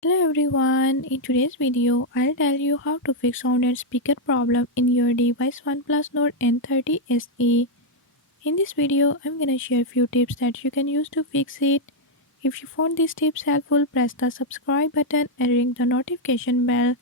Hello everyone, in today's video I'll tell you how to fix sound and speaker problem in your device OnePlus Nord N30 SE. In this video I'm gonna share few tips that you can use to fix it. If you found these tips helpful, press the subscribe button and ring the notification bell.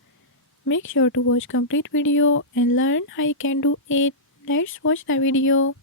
Make sure to watch complete video and learn how you can do it. Let's watch the video.